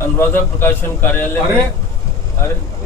अनुराधा प्रकाशन कार्यालय में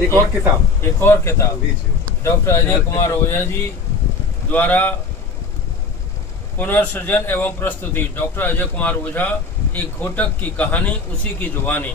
एक और किताब डॉक्टर अजय कुमार ओझा जी द्वारा पुनर्सृजन एवं प्रस्तुति। डॉक्टर अजय कुमार ओझा, एक घोटक की कहानी, उसी की जुबानी।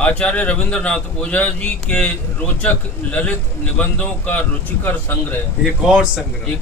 आचार्य रविंद्रनाथ ओझा जी के रोचक ललित निबंधों का रुचिकर संग्रह। एक और संग्रह।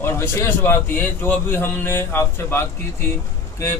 और विशेष बात ये, जो अभी हमने आपसे बात की थी कि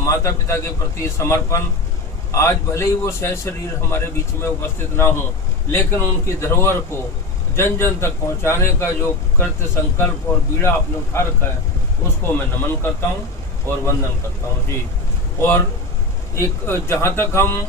माता पिता के प्रति समर्पण, आज भले ही वो सह शरीर हमारे बीच में उपस्थित ना हो, लेकिन उनकी धरोहर को जन जन तक पहुंचाने का जो कृत्य संकल्प और बीड़ा आपने उठा रखा है, उसको मैं नमन करता हूं और वंदन करता हूं जी। और एक जहां तक हम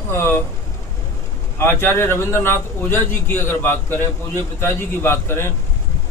आचार्य रविंद्रनाथ ओझा जी की अगर बात करें, पूज्य पिताजी की बात करें,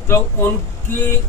तो उनकी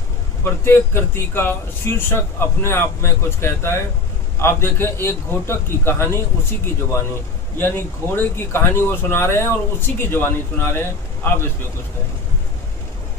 प्रत्येक कृति का शीर्षक अपने आप में कुछ कहता है। आप देखें, एक घोटक की कहानी, उसी की जुबानी, यानी घोड़े की कहानी वो सुना रहे हैं और उसी की जुबानी सुना रहे हैं। आप इस पे कुछ कहें।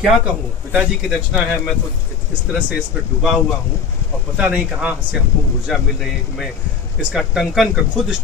क्या कहूँ, पिताजी की रचना है, मैं तो इस तरह से इस पर डूबा हुआ हूँ और पता नहीं कहाँ से हमको ऊर्जा मिल रही है कि मैं इसका टंकन कर खुद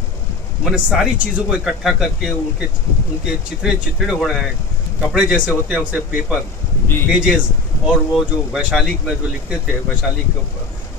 मैंने सारी चीज़ों को इकट्ठा करके उनके चित्रे हो रहे हैं, कपड़े जैसे होते हैं उसे पेपर पेजेस, और वो जो वैशाली में जो लिखते थे, वैशाली का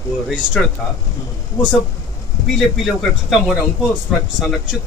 वो रजिस्टर था, वो सब पीले पीले होकर खत्म हो रहा है। उनको सुरक्षित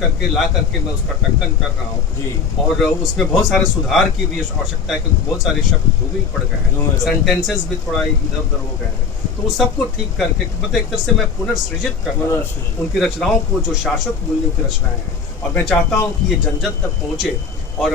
करके ला करके मैं उसका टंकन कर रहा हूँ। और उसमें बहुत सारे सुधार की भी आवश्यकता है, क्योंकि बहुत सारे शब्द धूमिल पड़ गए हैं, सेंटेंसेस भी थोड़ा इधर उधर हो गए हैं। तो उस सबको ठीक करके मतलब एक तरह से मैं पुनर्सृजित कर रहा हूँ उनकी रचनाओं को, जो शाश्वत मूल्यों की रचनाएं हैं। और मैं चाहता हूँ कि ये जन जन तक पहुँचे और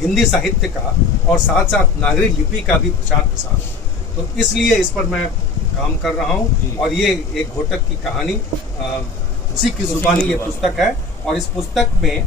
हिंदी साहित्य का और साथ साथ नागरिक लिपि का भी प्रचार प्रसार। तो इसलिए इस पर मैं काम कर रहा हूँ। और ये एक घोटक की कहानी, उसी की जुबानी ये पुस्तक है। और इस पुस्तक में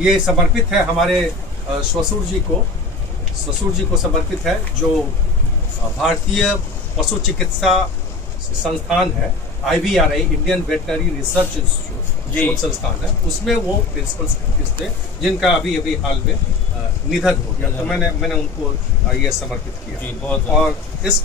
ये समर्पित है हमारे ससुर जी को समर्पित है, जो भारतीय पशु चिकित्सा संस्थान है, IVRI, Indian veterinary research institute संस्थान है, उसमें वो प्रिंसिपल थे, जिनका अभी हाल में निधन हो गया। तो मैंने उनको ये समर्पित किया। और इस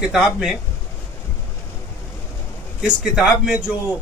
किताब में जो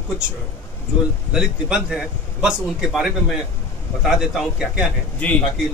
कुछ जो ललित निबंध है, बस उनके बारे में मैं बता देता हूँ क्या क्या है, ताकि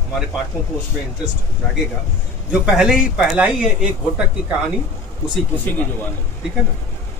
हमारे पाठकों को उसमें इंटरेस्ट जागेगा। जो पहला ही है एक घोटक की कहानी, उसी की जुबानी, ठीक है ना।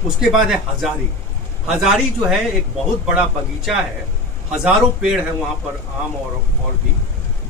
उसके बाद है हजारी जो है एक बहुत बड़ा बगीचा है, हजारों पेड़ है वहाँ पर, आम और भी,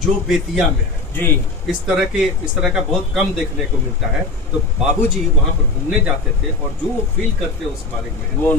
जो बेतिया में है जी। इस तरह का बहुत कम देखने को मिलता है। तो बाबूजी वहाँ पर घूमने जाते थे और जो वो फील करते उस बारे में वो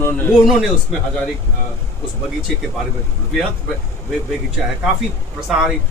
उन्होंने उसमें हजारी उस बगीचे के बारे में, वृहद बगीचा है, काफी प्रसारित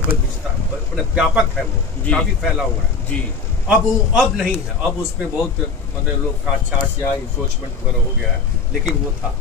बगीचा, व्यापक है, वो काफी फैला हुआ है जी। अब नहीं है, अब उसमें बहुत मतलब लोग काट छाट या इंक्रोचमेंट वगैरह हो गया है, लेकिन वो था।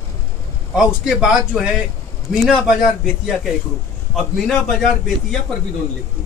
और उसके बाद जो है मीना बाजार बेतिया का एक रूप। अब मीना बाजार बेतिया पर भी उन्होंने लिखी।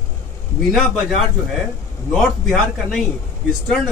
मीना बाजार जो है नॉर्थ बिहार का नहीं, ईस्टर्न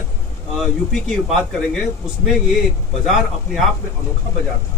यूपी की बात करेंगे, उसमें ये एक बाजार अपने आप में अनोखा बाजार था।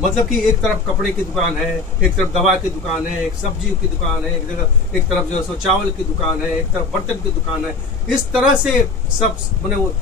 मतलब कि एक तरफ कपड़े की दुकान है, एक तरफ दवा की दुकान है, एक सब्जी की दुकान है, एक तरफ जो है सो चावल की दुकान है, एक तरफ बर्तन की दुकान है। इस तरह से सब मैंने वो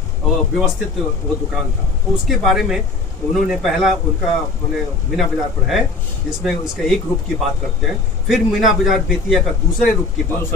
व्यवस्थित वो दुकान था। तो उसके बारे में उन्होंने पहला उनका मैंने मीना बाजार पर है, जिसमें उसका एक रूप की बात करते हैं। फिर मीना बाजार बेतिया का दूसरे रूप की बात,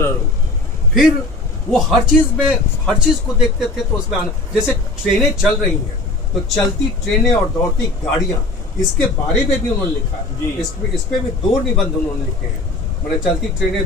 फिर वो हर चीज को देखते थे। तो उसमें जैसे ट्रेनें चल रही हैं, तो चलती ट्रेनें और दौड़ती गाड़ियां, इसके बारे में भी उन्होंने लिखा है। इस पे भी 2 निबंध उन्होंने लिखे हैं। मैंने चलती ट्रेनें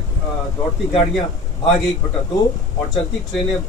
दौड़ती गाड़ियां भाग 1/2 और चलती ट्रेनें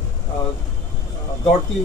दौड़ती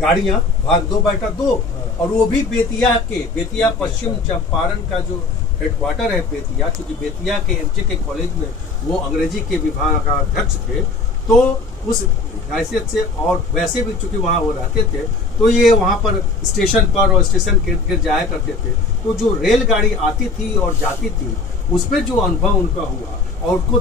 गाड़ियां भाग 2/2। और वो भी बेतिया पश्चिम चंपारण का जो हेडक्वार्टर है बेतिया, क्योंकि बेतिया के MJK कॉलेज में वो अंग्रेजी के विभाग का अध्यक्ष थे। तो उस हैसियत से, और वैसे भी चूंकि वहाँ वो रहते थे, तो ये वहाँ पर स्टेशन पर और स्टेशन के इर्द गिर्द जाया करते थे। तो जो रेलगाड़ी आती थी और जाती थी, उसमें जो अनुभव उनका हुआ और उसको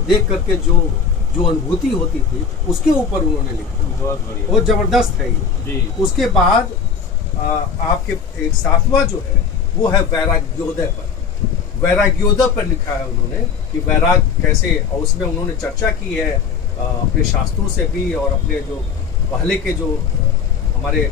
देख करके जो अनुभूति होती थी, उसके ऊपर उन्होंने लिखा। बहुत बढ़िया, वो जबरदस्त है ये। उसके बाद आपके एक 7वां जो है वो है वैराग्योदय पर लिखा है उन्होंने कि वैराग कैसे, और उसमें उन्होंने चर्चा की है अपने शास्त्रों से भी, और अपने जो पहले के जो हमारे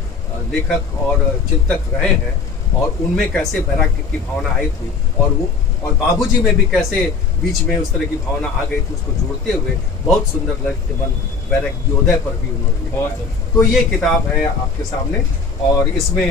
लेखक और चिंतक रहे हैं और उनमें कैसे वैराग्य की भावना आई थी, और बाबूजी में भी कैसे बीच में उस तरह की भावना आ गई थी, उसको जोड़ते हुए बहुत सुंदर ललित निबंध वैराग्योदय पर भी उन्होंने लिखा है। तो ये किताब है आपके सामने, और इसमें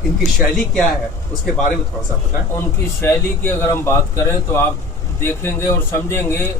इनकी शैली क्या है उसके बारे में थोड़ा सा बताएं। उनकी शैली की अगर हम बात करें तो आप देखेंगे और समझेंगे,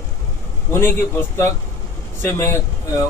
उन्हीं की पुस्तक से मैं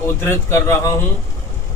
उद्धृत कर रहा हूँ।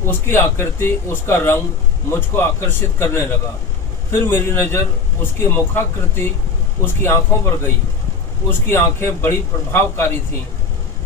उसकी आकृति, उसका रंग मुझको आकर्षित करने लगा। फिर मेरी नज़र उसकी मुखाकृति, उसकी आंखों पर गई। उसकी आंखें बड़ी प्रभावकारी थीं,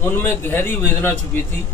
उनमें गहरी वेदना छुपी थी।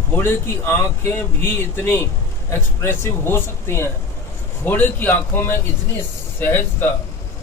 घोड़े की आंखें भी इतनी एक्सप्रेसिव हो सकती हैं। घोड़े की आंखों में इतनी सहजता,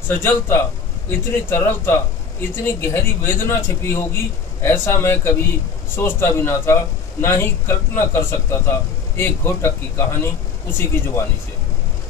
सजलता, इतनी तरलता, इतनी गहरी वेदना छिपी होगी, ऐसा मैं कभी सोचता भी ना था, ना ही कल्पना कर सकता था। एक घोटक की कहानी, उसी की जुबानी से,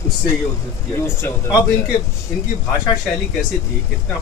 उससे ये उद्धृत किया गया। अब इनकी भाषा शैली कैसी थी, कितना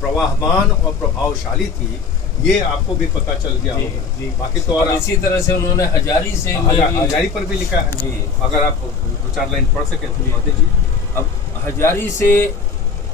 प्रवाहमान और प्रभावशाली थी, ये आपको भी पता चल गया होगा। बाकी तो और इसी तरह से उन्होंने हजारी पर भी लिखा है जी। अगर आप 2-4 लाइन पढ़ सकें तो पढ़ दीजिए। अब हजारी से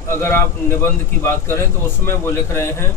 अगर आप निबंध की बात करें तो उसमें वो लिख रहे हैं,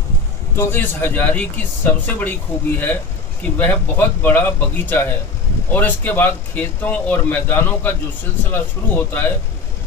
तो इस हजारी की सबसे बड़ी खूबी है कि वह बहुत बड़ा बगीचा है, और इसके बाद खेतों और मैदानों का जो सिलसिला शुरू होता है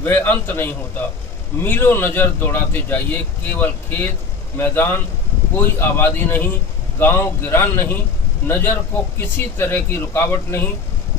वह अंत नहीं होता। मीलों नज़र दौड़ाते जाइए, केवल खेत, मैदान, कोई आबादी नहीं, गांव गिरान नहीं, नज़र को किसी तरह की रुकावट नहीं,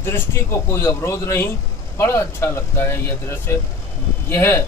दृष्टि को कोई अवरोध नहीं। बड़ा अच्छा लगता है यह दृश्य। यह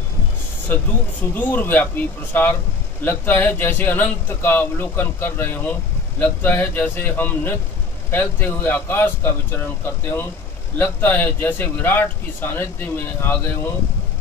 सुदूर व्यापी प्रसार लगता है, जैसे अनंत का अवलोकन कर रहे हों। लगता है जैसे हम नित्य फैलते हुए आकाश का विचरण करते हों। लगता है जैसे विराट की सानिध्य में आ गए हों।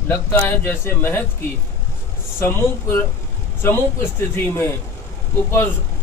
लगता है जैसे महत की समूप स्थिति में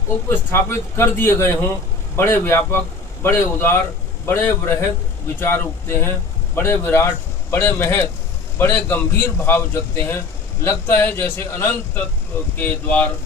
उपस्थापित कर दिए गए हों। बड़े व्यापक, बड़े उदार, बड़े बृहद विचार उगते हैं, बड़े विराट, बड़े महत, बड़े गंभीर भाव जगते हैं। लगता है जैसे अनंत तत्व के द्वार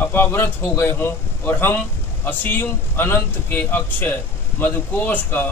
अपावृत हो गए हों और हम असीम अनंत के अक्षय मधुकोश का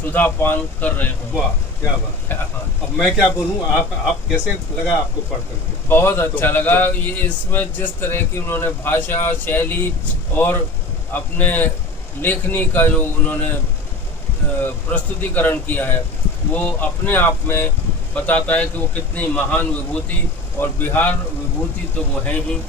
सुधापान कर रहे हों। वाह, क्या बात। अब मैं क्या बोलूं, आप कैसे लगा आपको पढ़ करके? बहुत अच्छा लगा। ये इसमें जिस तरह की उन्होंने भाषा शैली और अपने लेखनी का जो उन्होंने प्रस्तुतिकरण किया है, वो अपने आप में बताता है कि वो कितनी महान विभूति, और बिहार विभूति तो वो है ही।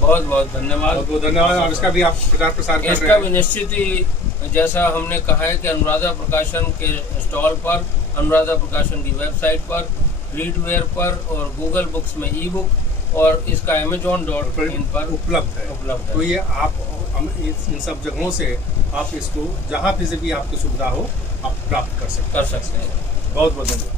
बहुत बहुत धन्यवाद। बहुत धन्यवाद। और इसका भी आप प्रचार प्रसार कर रहे हैं? इसका भी निश्चित ही, जैसा हमने कहा है कि अनुराधा प्रकाशन के स्टॉल पर, अनुराधा प्रकाशन की वेबसाइट पर, रीडवेयर पर और गूगल बुक्स में ई बुक, और इसका Amazon.in पर उपलब्ध है। तो ये आप इन सब जगहों से आप इसको जहाँ से भी आपकी सुविधा हो आप प्राप्त कर सकते हैं। बहुत बहुत धन्यवाद।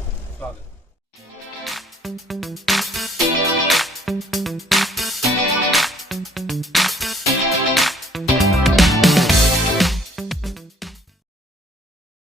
स्वागत।